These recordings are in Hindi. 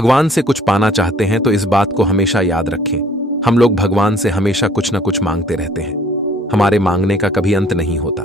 भगवान से कुछ पाना चाहते हैं तो इस बात को हमेशा याद रखें, हम लोग भगवान से हमेशा कुछ न कुछ मांगते रहते हैं। हमारे मांगने का कभी अंत नहीं होता।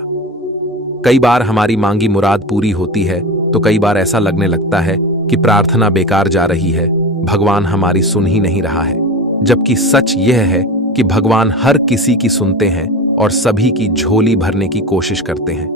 कई बार हमारी मांगी मुराद पूरी होती है तो कई बार ऐसा लगने लगता है कि प्रार्थना बेकार जा रही है, भगवान हमारी सुन ही नहीं रहा है। जबकि सच यह है कि भगवान हर किसी की सुनते हैं और सभी की झोली भरने की कोशिश करते हैं।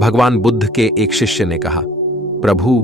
भगवान बुद्ध के एक शिष्य ने कहा, प्रभु,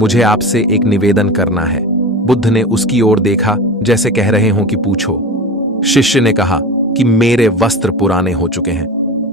मुझे आपसे एक निवेदन करना है। बुद्ध ने उसकी ओर देखा जैसे कह रहे हों कि पूछो। शिष्य ने कहा कि मेरे वस्त्र पुराने हो चुके हैं,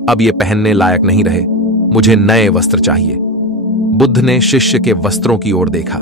अब ये पहनने लायक नहीं रहे, मुझे नए वस्त्र चाहिए। बुद्ध ने शिष्य के वस्त्रों की ओर देखा।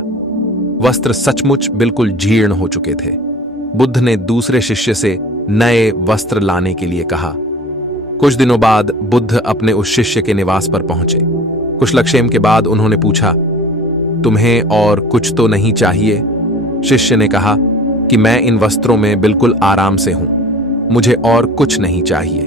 वस्त्र सचमुच बिल्कुल जीर्ण हो चुके थे। बुद्ध ने दूसरे शिष्य से नए वस्त्र लाने के लिए कहा। कुछ दिनों बाद बुद्ध अपने उस शिष्य के निवास पर पहुंचे। कुशलक्षेम के बाद उन्होंने पूछा, तुम्हें और कुछ तो नहीं चाहिए? शिष्य ने कहा कि मैं इन वस्त्रों में बिल्कुल आराम से हूं, मुझे और कुछ नहीं चाहिए।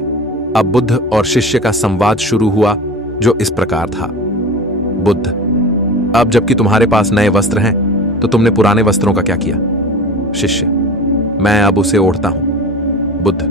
अब बुद्ध और शिष्य का संवाद शुरू हुआ जो इस प्रकार था। बुद्ध, अब जबकि तुम्हारे पास नए वस्त्र हैं तो तुमने पुराने वस्त्रों का क्या किया? शिष्य, मैं अब उसे ओढ़ता हूं। बुद्ध,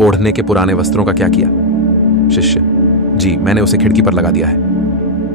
ओढ़ने के पुराने वस्त्रों का क्या किया? शिष्य, जी, मैंने उसे खिड़की पर लगा दिया है।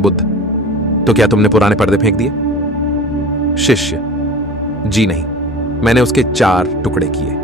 बुद्ध, तो क्या तुमने पुराने पर्दे फेंक दिए? शिष्य, जी नहीं, मैंने उसके 4 टुकड़े किए।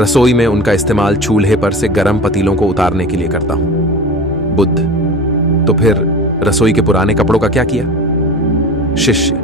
रसोई में उनका इस्तेमाल चूल्हे पर से गर्म पतीलों को उतारने के लिए करता हूं। बुद्ध, तो फिर रसोई के पुराने कपड़ों का क्या किया? शिष्य,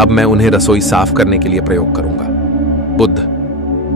अब मैं उन्हें रसोई साफ करने के लिए प्रयोग करूंगा। बुद्ध,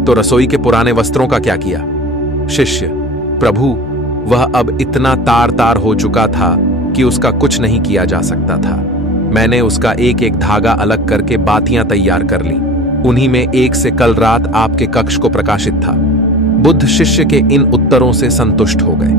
तो रसोई के पुराने वस्त्रों का क्या किया? शिष्य, प्रभु, वह अब इतना तार तार हो चुका था कि उसका कुछ नहीं किया जा सकता था। मैंने उसका एक एक धागा अलग करके बातियां तैयार कर ली। उन्हीं में एक से कल रात आपके कक्ष को प्रकाशित था। बुद्ध शिष्य के इन उत्तरों से संतुष्ट हो गए।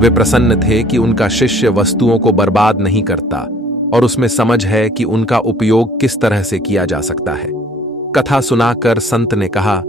वे प्रसन्न थे कि उनका शिष्य वस्तुओं को बर्बाद नहीं करता और उसमें समझ है कि उनका उपयोग किस तरह से किया जा सकता है। कथा सुनाकर संत ने कहा,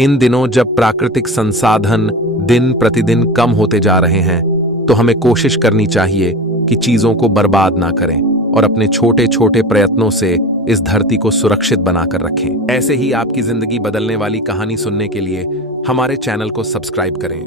इन दिनों जब प्राकृतिक संसाधन दिन प्रतिदिन कम होते जा रहे हैं तो हमें कोशिश करनी चाहिए कि चीजों को बर्बाद ना करें और अपने छोटे छोटे प्रयत्नों से इस धरती को सुरक्षित बनाकर रखें। ऐसे ही आपकी जिंदगी बदलने वाली कहानी सुनने के लिए हमारे चैनल को सब्सक्राइब करें।